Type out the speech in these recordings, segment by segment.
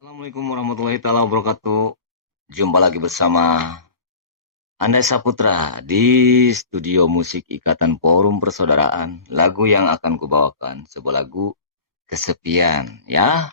Assalamualaikum warahmatullahi taala wabarakatuh. Jumpa lagi bersama Andai Saputra di studio musik Ikatan Forum Persaudaraan. Lagu yang akan kubawakan sebuah lagu Kesepian, ya.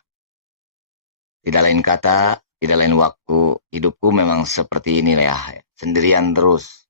Tidak lain kata, tidak lain waktu. Hidupku memang seperti ini ya, sendirian terus.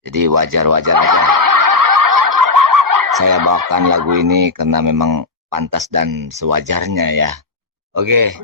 Jadi wajar-wajar aja. Saya bawakan lagu ini karena memang pantas dan sewajarnya ya. Oke.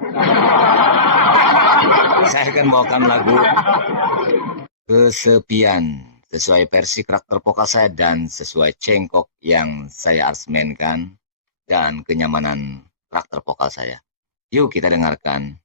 Saya akan bawakan lagu Kesepian sesuai versi karakter vokal saya dan sesuai cengkok yang saya aransemenkan dan kenyamanan karakter vokal saya. Yuk kita dengarkan.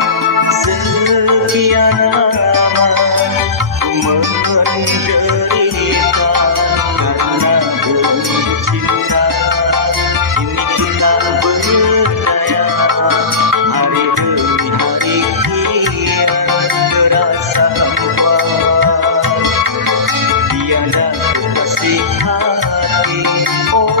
Oh,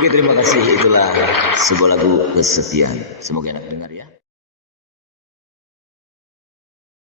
Oke, terima kasih. Itulah sebuah lagu kesepian. Semoga enak dengar ya.